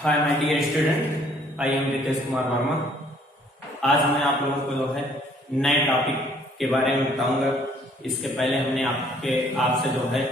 Hi my dear student, I am Ritesh Kumar Verma. आज मैं आप लोगों को जो है नए टॉपिक के बारे में बताऊंगा। इसके पहले हमने आपसे जो है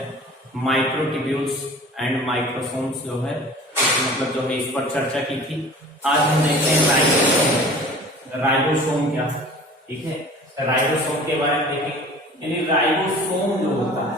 माइक्रोट्यूब्यूल्स एंड माइक्रोसोम्स जो है मतलब जो है इस पर चर्चा की थी। आज हम देखते हैं राइबोसोम। राइबोसोम क्या है, ठीक है। राइबोसोम के बारे में देखेंगे। यानी राइबोसोम जो होता है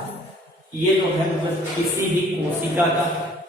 ये जो है मतलब किसी भी कोशिका का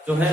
जो है,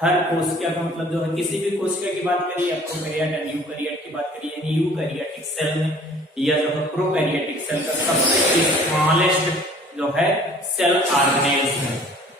हर कोशिका का मतलब जो है किसी भी कोशिका की बात करिए, प्रोकैरियोट एंड यूकैरियोट की बात करिए, यानी यूकैरियोटिक सेल में या जो है प्रोकैरियोटिक सेल का सबसे स्मॉलेस्ट जो है सेल ऑर्गेनेल्स है,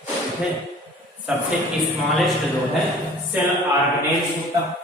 ठीक है। सबसे स्मॉलेस्ट जो है सेल ऑर्गेनेल्स होता है,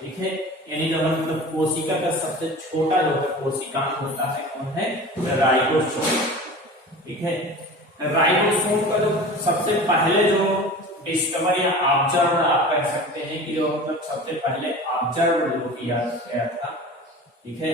ठीक है। यानी जो मतलब कोशिका का सबसे छोटा जो है कोशिकांग होता है कौन है, राइबोसोम, ठीक है। राइबोसोम का जो सबसे पहले जो डिस्कवर या ऑब्जर्व आप कह सकते हैं कि जो मतलब सबसे पहले ऑब्जर्व जो किया गया था, ठीक है।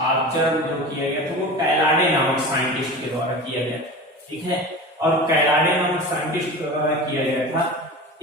ऑब्जर्व जो किया गया था वो कैलाडे नामक साइंटिस्ट के द्वारा किया गया, ठीक है। और कैलाडे नामक साइंटिस्ट के द्वारा किया गया था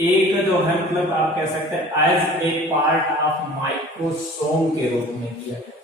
एक जो है मतलब आप कह सकते हैं as a part of microsome के रूप में किया गया,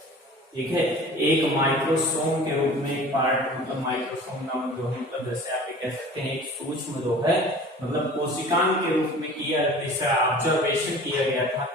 ठीक है। एक माइक्रोसोम के रूप में एक पार्ट मतलब माइक्रोसोम नाम जो है मतलब जैसे आप कह सकते हैं एक सूक्ष्म जो है मतलब कोशिकांग के रूप में किया, इसका ऑब्जर्वेशन किया गया था।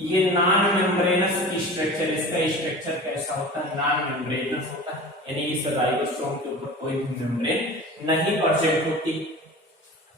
ये नॉन मेम्ब्रेनस स्ट्रक्चर, इसका स्ट्रक्चर कैसा होता है, नॉन मेम्ब्रेनस होता है, यानी इस राइबोसोम के ऊपर कोई भी मेम्ब्रेन नहीं प्रेजेंट होती।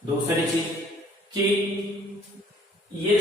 दूसरी चीज कि ये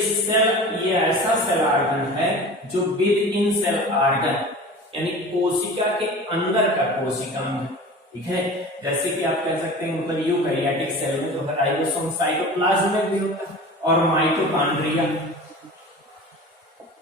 ऐसा सेल ऑर्गन है जो विद इन सेल ऑर्गन यानी कोशिका के अंदर का कोशिकांग है, ठीक है। जैसे कि आप कह सकते हैं मतलब यूकैरियोटिक सेल में जो है राइबोसोम साइटोप्लाज्म में भी होता है और माइटोकॉन्ड्रिया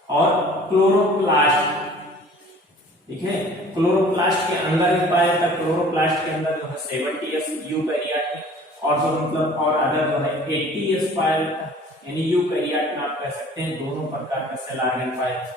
और क्लोरोप्लास्ट, ठीक है। क्लोरोप्लास्ट के अंदर भी पाया जाता है। क्लोरोप्लास्ट के अंदर जो है 70s यूकैरियोट में और जो मतलब और अदर जो है 80s पाया जाता है, यानी यूकैरियोट में आप कह सकते हैं दोनों प्रकार का सेल ऑर्गन पाया जाता है,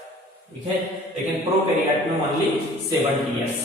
ठीक है। लेकिन प्रोकैरियोट में ओनली 70s,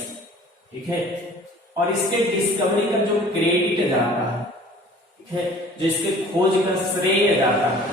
ठीक है। और इसके डिस्कवरी का जो क्रेडिट जाता है, ठीक है, जो इसके खोज का श्रेय जाता है,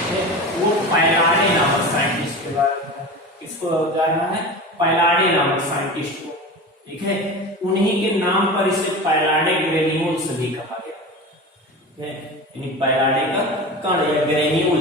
ठीक है, वो पैलाडे नामक साइंटिस्ट के बारे में। किसको जानना है, पैलाडे नामक साइंटिस्ट को, ठीक है। उन्हीं के नाम पर इसे पैलाडे ग्रेन्यूल्स भी कहा गया, ठीक है। यानी पैलाडे का कण या ग्रेन्यूल,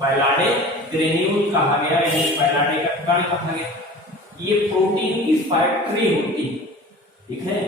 पैलाडे ग्रेन्यूल कहा गया, यानी पैलाडे का कण कहा गया। ये प्रोटीन की फैक्ट्री होती है, ठीक है।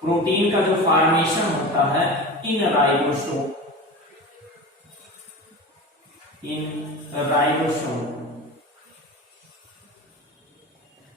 प्रोटीन का जो फॉर्मेशन होता है इन राइबोसोम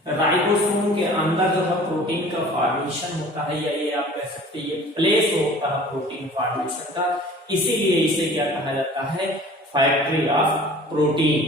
राइबोसोम के अंदर जो है प्रोटीन का फॉर्मेशन होता है, या ये आप कह सकते हैं ये प्लेस होता है प्रोटीन फॉर्मेशन का, इसीलिए इसे क्या कहा जाता है, फैक्ट्री ऑफ प्रोटीन,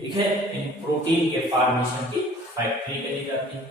ठीक है। प्रोटीन के फॉर्मेशन की फैक्ट्री कही जाती है।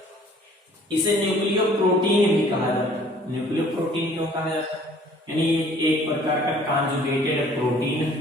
इसे न्यूक्लियो प्रोटीन भी कहा जाता है। न्यूक्लियो प्रोटीन क्यों कहा जाता है, यानी एक प्रकार का कॉन्जुगेटेड प्रोटीन,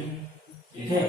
ठीक है।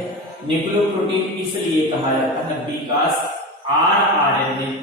न्यूक्लियो प्रोटीन इसलिए कहा जाता है because RNA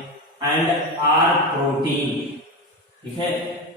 and R protein, ठीक है।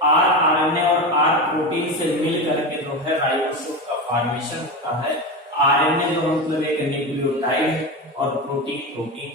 आरएनए और आर प्रोटीन से मिल करके जो है राइबोसोम का फॉर्मेशन होता है। आरएनए जो मतलब एक न्यूक्लियोटाइड है और प्रोटीन प्रोटीन,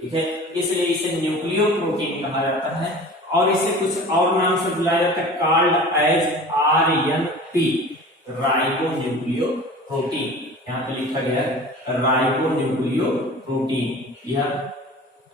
ठीक है। इसलिए इसे न्यूक्लियो प्रोटीन कहा जाता है और इसे कुछ और नाम से बुलाया जाता है, called as RNP, ribonucleoprotein. यहाँ पे लिखा गया है राइबो न्यूक्लियो प्रोटीन या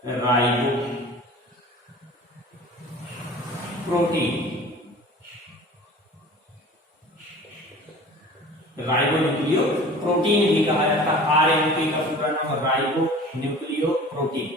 riboprotein, ribonucleoprotein भी कहा जाता है। आरएनपी का पूरा नाम राइबो न्यूक्लियो प्रोटीन,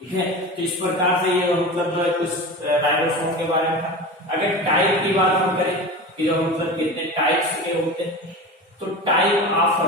ठीक है। तो इस प्रकार से ये मतलब कुछ राइबोसोम के बारे में था। अगर टाइप की बात हम करें कि मतलब कितने टाइप्स के होते हैं, तो टाइप ऑफ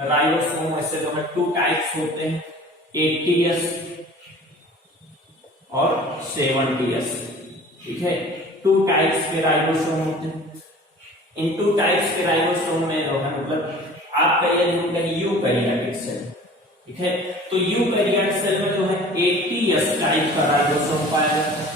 राइबोसोम ऐसे जो है 2 टाइप्स होते हैं, 80s और 70s, ठीक है। 2 टाइप्स के राइबोसोम होते हैं। इन 2 टाइप्स के राइबोसोम में जो है मतलब आपका ये यूकैरियोटिक सेल, ठीक है। तो यूकैरियोटिक सेल में जो है 80s टाइप का राइबोसोम पाया जाता है,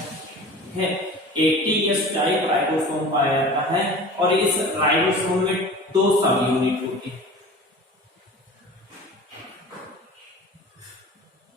ठीक है। 80s टाइप राइबोसोम पाया जाता है और इस राइबोसोम में 2 सब यूनिट होती है।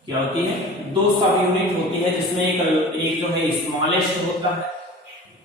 क्या होती है? 2 सब यूनिट होती है, जिसमें एक जो है स्मॉलेस्ट होता है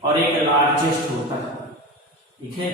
और एक लार्जेस्ट होता है। ठीक है,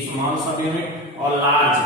स्मॉल सब यूनिट और लार्ज।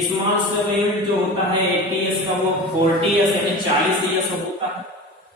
स्मॉल सब यूनिट जो होता है 80s का, वो 40s यानी 40 ईयर्स होता है,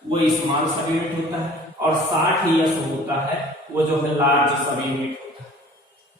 वो स्मॉल सब यूनिट होता है, और 60 ईयर्स होता है वो जो है लार्ज सब यूनिट होता है।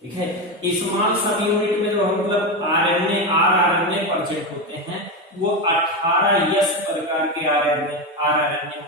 ठीक है, स्मॉल सब यूनिट में जो मतलब आरएनए प्रेजेंट होते हैं वो 18 एस प्रकार के आरएनए होते हैं,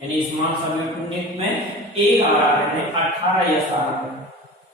यानी स्मॉल सब यूनिट में एक आरएनए 18 एस आरएनए।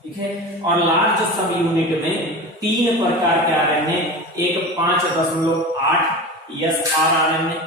ठीक है, और लार्ज सब यूनिट में 3 प्रकार के आरएनए, एक 5.8 एस आरएनए,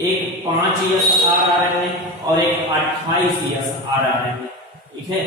एक 5 एस आरएनए और एक 28 एस आरएनए। ठीक है,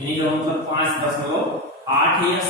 यानी जो मतलब 5.8 एस,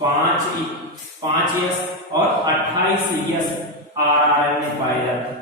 5 एस और 28 एस आरएनए पाए जाते हैं।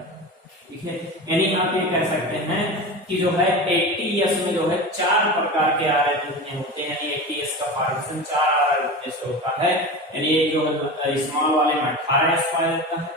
ठीक है, यानी आप ये कह सकते हैं कि जो है 80s में जो है 4 प्रकार के आरएनए होते हैं, यानी 80s का पार्टीशन 4 आरएनए से होता है। यानी एक जो है स्मॉल वाले में 18s पाया जाता है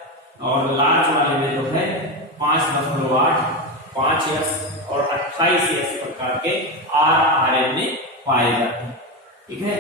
और लार्ज वाले में जो है 5.8, 5s और 28s प्रकार के आरएनए पाए जाते हैं। ठीक है,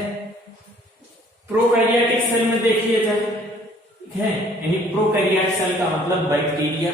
प्रोकैरियोटिक सेल में देखिए जाए। ठीक है, यानी प्रोकैरियोटिक सेल का मतलब बैक्टीरिया।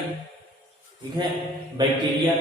ठीक है, बैक्टीरिया,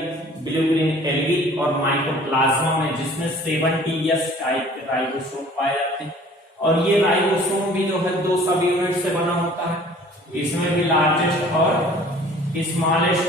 ब्लू ग्रीन एल्गी और माइकोप्लाज्मा में, जिसमें 70s टाइप के राइबोसोम पाए जाते हैं। और ये राइबोसोम भी जो है 2 सब यूनिट से बना होता है, इसमें भी लार्जेस्ट और स्मॉलेस्ट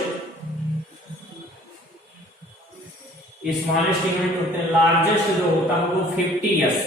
यूनिट होते हैं। लार्जेस्ट जो होता है वो 50s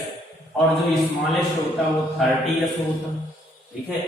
और जो स्मॉलेस्ट होता है वो 30s होता है। ठीक है,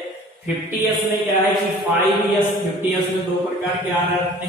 50s में क्या है कि 5s, 50s में 2 प्रकार के आरएनए।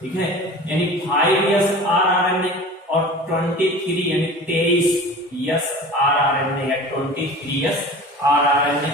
ठीक है, यानी 5s आरएनए और 23 यानी 23s आरएनए या 23s आरएनए।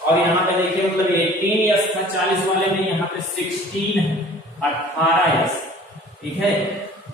और यहाँ पे देखिए मतलब 18s का 40 वाले में यहाँ पे 16 18s। ठीक है,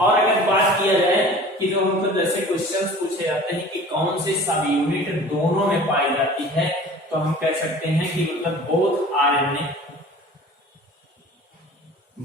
और अगर बात किया जाए कि जो मतलब जैसे क्वेश्चंस पूछे जाते हैं कि कौन सी सब यूनिट दोनों में पाई जाती है, तो हम कह सकते हैं कि मतलब both RNA,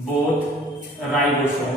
both ribosome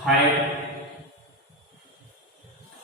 have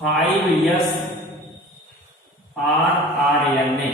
5s RNA,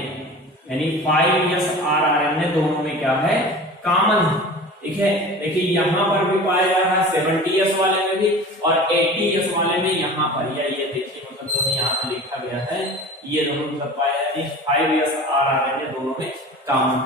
यानी 5s आरएनए दोनों में क्या है? कॉमन है। ठीक है, देखिए यहां पर भी पाया जा रहा है 70s वाले में भी और 80s वाले में यहाँ पर, या ये देखिए मतलब जो यहाँ पे लिखा गया है ये दोनों मतलब पाया जाते हैं 5s आरएनए दोनों में कॉमन।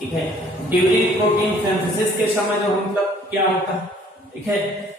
ठीक है, ड्यूरिंग प्रोटीन सिंथेसिस के समय जो मतलब क्या होता है? ठीक है,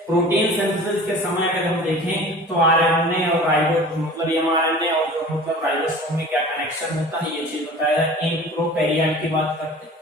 प्रोटीन सिंथेसिस के समय अगर हम देखें तो आरएनए और राइबो मतलब एमआरएनए और जो मतलब राइबोसोम में क्या कनेक्शन होता है, ये चीज बताया है। इन प्रोकैरियोट की बात करते हैं,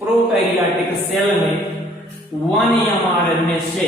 प्रोकैरियोटिक सेल में 1 एमआरएनए से,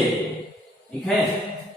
ठीक है,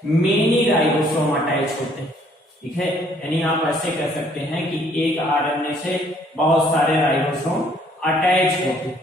मेनी राइबोसोम अटैच होते हैं। ठीक है, यानी आप ऐसे कह सकते हैं कि एक आरएनए से बहुत सारे राइबोसोम अटैच होते हैं।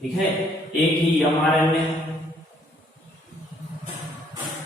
ठीक है, एक ही एमआरएनए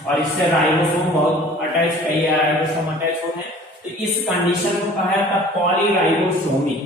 और इससे राइबोसोम बहुत अटैच, कई राइबोसोम अटैच होते हैं। तो इस कंडीशन को कहा जाता है पॉलीराइबोसोमी,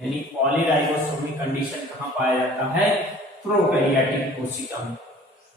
यानी पॉलीराइबोसोमी कंडीशन कहां पाया जाता है? प्रोकैरियोटिक कोशिका में।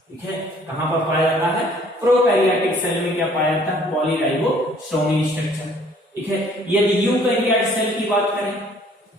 ठीक है, कहां पर पाया जाता है? प्रोकैरियोटिक सेल में क्या पाया जाता है? पॉलीराइबोसोमी स्ट्रक्चर। ठीक है, यदि यूकैरियोटिक सेल की बात करें,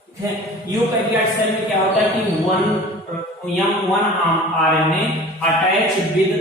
ठीक है, यूकैरियोटिक सेल में क्या होता है कि 1 RNA attach with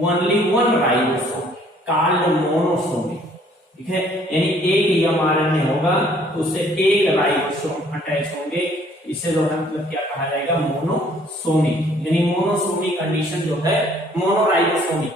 only 1 ribosome called monosomy. ठीक है, यानी एक एमआरएनए होगा तो उससे एक राइबोसोम अटैच होंगे, इसे जो है मतलब क्या कहा जाएगा? मोनोसोमी। यानी मोनोसोमी कंडीशन जो है मोनोराइबोसोमी।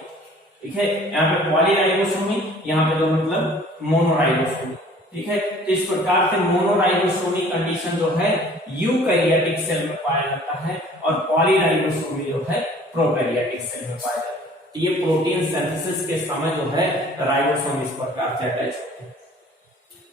ठीक है, यहाँ पे पॉलीराइबोसोमी, यहाँ पे जो मतलब मोनोराइबोसोमी। ठीक है, तो इस प्रकार से मोनोराइबोसोमी कंडीशन जो है यूकैरियोटिक सेल में पाया जाता है और पॉलीराइबोसोमी जो है प्रोकैरियोटिक सेल में पाया जाता है। ये प्रोटीन सिंथेसिस के समय जो है राइबोसोम इस प्रकार से अटैच होते हैं।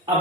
अब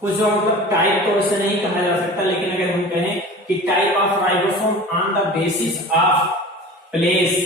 कुछ जो मतलब टाइप तो ऐसे नहीं कहा जा सकता, लेकिन अगर हम कहें कि type of ribosome on the basis of place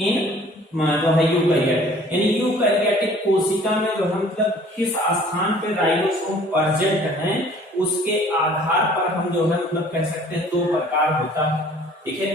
in जो है यूकैरियोट, यानी यूकैरियोटिक कोशिका में जो है मतलब किस स्थान पे राइबोसोम प्रेजेंट है उसके आधार पर हम जो है मतलब कह सकते हैं दो प्रकार होता है। ठीक है,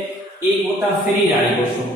एक होता फ्री राइबोसोम।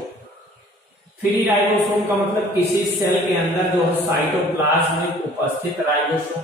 फ्री राइबोसोम का मतलब किसी सेल के अंदर जो है साइटोप्लाज्म में उपस्थित राइबोसोम।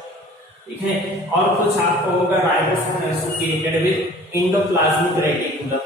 ठीक है, और कुछ आपको होगा ribosome associated with endoplasmic reticulum.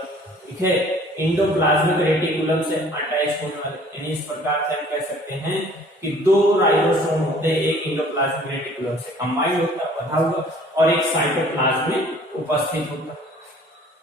ठीक है, एंडोप्लाज्मिक रेटिकुलम से अटैच होने वाले, यानी इस प्रकार से हम कह सकते हैं कि दो राइबोसोम होते हैं, एक एंडोप्लाज्मिक रेटिकुलम से कंबाइंड होता है, बंधा हुआ, और एक साइटोप्लाज्म में उपस्थित होता है।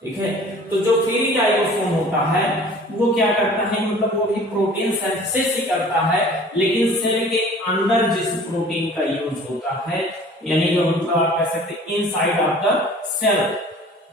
ठीक है, तो जो फ्री राइबोसोम होता है वो क्या करता है, मतलब वो भी प्रोटीन सिंथेसिस ही करता है, लेकिन सेल के अंदर जिस प्रोटीन का यूज होता है, यानी जो मतलब आप कह सकते हैं इनसाइड ऑफ द सेल।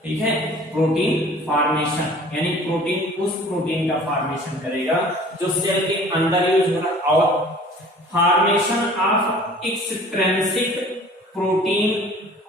ठीक है, प्रोटीन फॉर्मेशन, यानी प्रोटीन उस प्रोटीन का फॉर्मेशन करेगा जो सेल के अंदर यूज हो रहा है, और फॉर्मेशन ऑफ एक्सट्रिंसिक प्रोटीन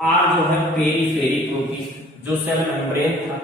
और जो है पेरिफेरी प्रोटीन, जो सेल मेम्ब्रेन था,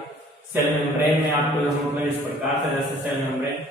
सेल मेम्ब्रेन में आपको मतलब इस प्रकार से, जैसे सेल मेम्ब्रेन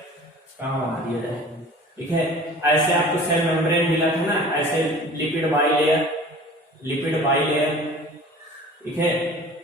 कहाँ बना दिया जाए, ठीक है, ऐसे आपको सेल मेम्ब्रेन मिला था ना, ऐसे लिपिड बाइलेयर, लिपिड बाइलेयर, ठीक है,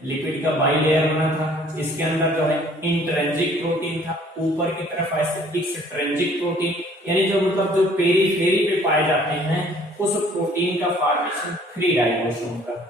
लिपिड का बाइलेयर बना था, इसके अंदर जो है इंट्रिंसिक प्रोटीन था, ऊपर की तरफ ऐसे एक्सट्रिंसिक प्रोटीन, यानी जो मतलब जो पेरिफेरी पे पाए जाते हैं उस प्रोटीन का फॉर्मेशन फ्री राइबोसोम का।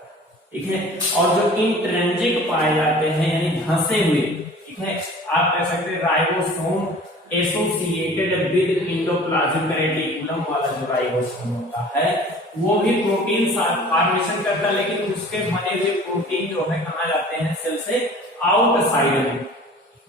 ठीक है, और जो इंट्रिंसिक पाए जाते हैं यानी धंसे हुए, ठीक है, आप कह सकते हैं ribosome associated with endoplasmic reticulum वाला जो राइबोसोम होता है वो भी प्रोटीन फॉर्मेशन करता है, लेकिन उसके बने हुए प्रोटीन जो है कहाँ जाते हैं, सेल से आउटसाइड में।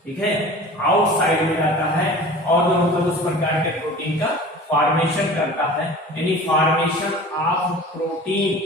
ठीक है, आउटसाइड में जाता है, और जो मतलब उस प्रकार के प्रोटीन का फॉर्मेशन करता है, यानी फॉर्मेशन ऑफ प्रोटीन,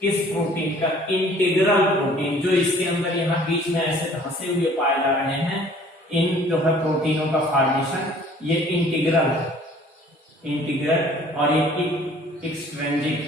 किस प्रोटीन का, इंटीग्रल प्रोटीन, जो इसके अंदर यहाँ बीच में ऐसे धंसे हुए पाए जा रहे हैं, इन जो है प्रोटीनों का फॉर्मेशन ये इंटीग्रल है, इंटीग्रल, और ये एक्सट्रिंसिक।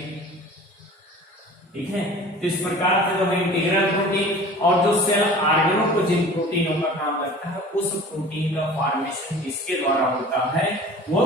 ठीक है, तो इस प्रकार से जो है इंटीग्रल प्रोटीन, और जो सेल ऑर्गेनों को जिन प्रोटीनों का काम करता है उस प्रोटीन का फॉर्मेशन किसके द्वारा होता है, वो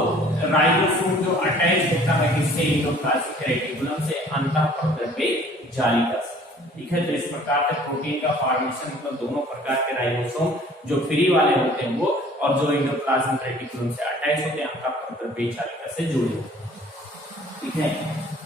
राइबोसोम जो अटैच होता है किससे, एंडोप्लाज्मिक रेटिकुलम से अंतःपत्रपे जालिका से। ठीक है, तो इस प्रकार से प्रोटीन का फॉर्मेशन मतलब दोनों प्रकार के राइबोसोम, जो फ्री वाले होते हैं वो, और जो एंडोप्लाज्मिक रेटिकुलम से अटैच होते हैं अंतःपत्रपे जालिका से जुड़े होते हैं। ठीक है,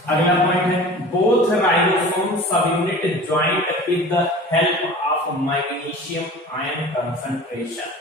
अगला पॉइंट है बोथ राइबोसोम सब unit joint with the help of magnesium ion concentration.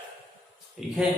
ठीक है,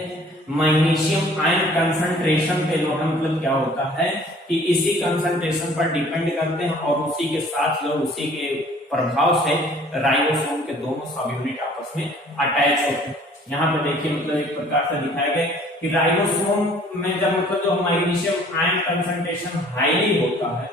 मैग्नीशियम आयन कंसंट्रेशन पे जो है मतलब क्या होता है कि इसी कंसंट्रेशन पर डिपेंड करते हैं, और उसी के साथ जो उसी के प्रभाव से राइबोसोम के दोनों सब यूनिट आपस में अटैच होते हैं। यहाँ पे देखिए मतलब एक प्रकार से दिखाया गया कि राइबोसोम में जब मतलब जो मैग्नीशियम आयन कंसंट्रेशन हाईली होता है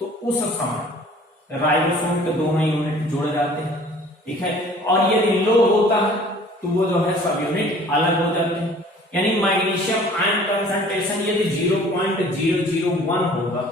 तो उस समय राइबोसोम के दोनों यूनिट जुड़ जाते हैं। ठीक है, और यदि लो होता है तो वो जो है सब यूनिट अलग हो जाते हैं, यानी मैग्नीशियम आयन कंसंट्रेशन यदि 0.001 होगा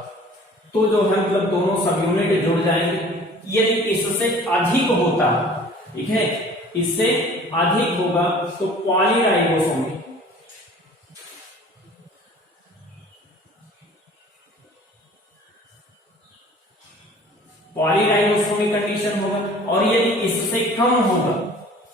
तो जो है मतलब दोनों सब यूनिट जुड़ जाएंगे। यदि इससे अधिक होता, ठीक है, इससे अधिक होगा तो पॉलीराइबोसोमिक, पॉलीराइबोसोमिक कंडीशन होगा, और यदि इससे कम होगा,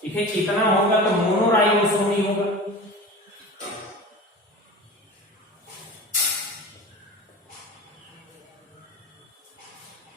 ठीक है, कितना होगा तो मोनोराइबोसोमी होगा।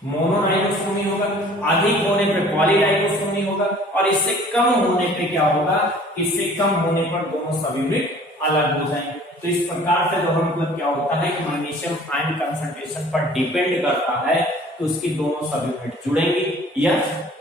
मोनोराइबोसोमी होगा, अधिक होने पे पॉलीराइबोसोमी होगा, और इससे कम होने पे क्या होगा, इससे कम होने पर दोनों सब यूनिट अलग हो जाएंगे। तो इस प्रकार से जो है मतलब क्या होता है कि मैग्नीशियम आयन कंसंट्रेशन पर डिपेंड करता है तो उसकी दोनों सब यूनिट जुड़ेंगी या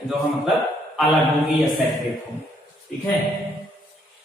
जो है मतलब अलग होंगी या सेपरेट होंगी। ठीक है,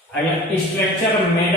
अगला structure made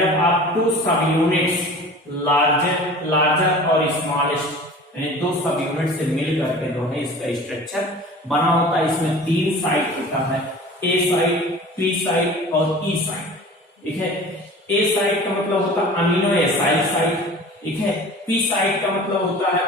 up of two subunits larger और स्मॉलेस्ट, यानी दो सब यूनिट से मिल करके जो है इसका स्ट्रक्चर बना होता है। इसमें 3 साइड होता है, ए साइड, पी साइड और ई साइड। ठीक है, ए साइड का मतलब होता है अमीनो एसाइड साइड, ठीक है, पी साइट का मतलब होता है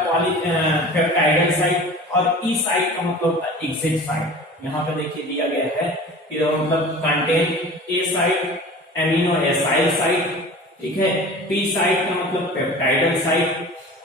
पेप्टाइडल साइट और ई साइट का मतलब होता है एग्जिट साइट। यहाँ पे देखिए दिया गया है कि मतलब contain a site amino acyl site, ठीक है। पी साइट का मतलब पेप्टाइडल साइट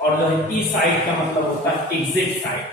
और जो है ई साइट का मतलब होता है एग्जिट साइट,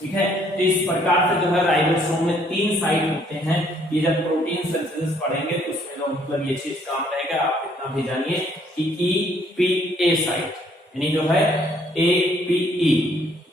ठीक है। तो इस प्रकार से जो है राइबोसोम में 3 साइट होते हैं। ये जब प्रोटीन सिंथेसिस पढ़ेंगे तो उसमें जो मतलब ये चीज काम रहेगा, आप इतना भी जानिए कि ई पी ए साइट यानी जो है A P E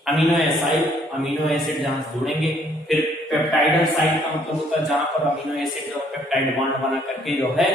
amino aside, amino acid जहां से जुड़ेंगे। फिर पेप्टाइडल साइट का मतलब होता है जहां पर अमीनो एसिड जो पेप्टाइड बॉन्ड बना करके जो है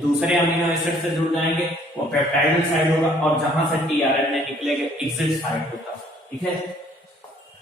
दूसरे अमीनो एसिड से जुड़ जाएंगे, वो पेप्टाइडल साइड होगा। और जहां से टीआरएनए निकलेगा एग्जिट साइट होगा, ठीक है।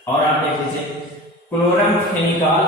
और आप देख लीजिए क्लोरम फेनिकाल,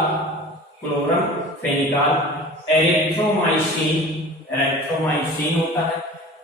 एरिथ्रोमाइसिन होता है,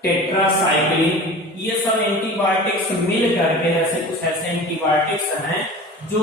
टेट्रासाइक्लिन, ये सब एंटीबायोटिक्स मिल करके ऐसे कुछ ऐसे एंटीबायोटिक्स हैं जो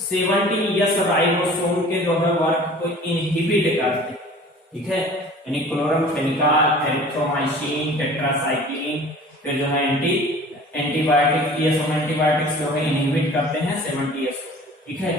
17S राइबोसोम के जो है वर्क को इनहिबिट करते हैं, ठीक है। यानी क्लोरम फेनिकाल, एरिथ्रोमाइसिन, टेट्रासाइक्लिन, फिर जो है एंटीबायोटिक, ये सब एंटीबायोटिक्स जो है इनहिबिट करते हैं 70S, ठीक है।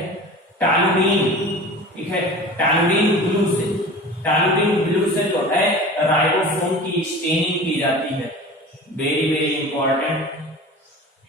टालुडीन, ठीक है, टालुडीन ब्लू से जो है राइबोसोम की स्टेनिंग की जाती है। वेरी वेरी इंपॉर्टेंट,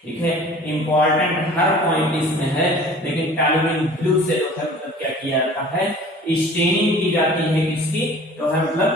ठीक है, इंपॉर्टेंट हर पॉइंट इसमें है, लेकिन टालुडीन ब्लू से जो है मतलब क्या किया जाता है, स्टेनिंग की जाती है। किसकी जो है मतलब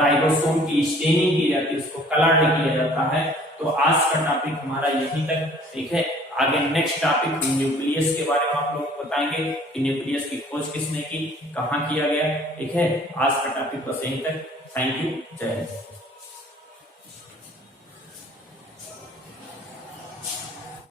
राइबोसोम की स्टेनिंग की जाती है, उसको कलर्ड किया जाता है। तो आज का टॉपिक हमारा यहीं तक, ठीक है। आगे नेक्स्ट टॉपिक न्यूक्लियस के बारे में आप लोगों को बताएंगे कि न्यूक्लियस की खोज किसने की, कहाँ किया गया, ठीक है। आज का टॉपिक बस यहीं तक। थैंक यू, जय हिंद।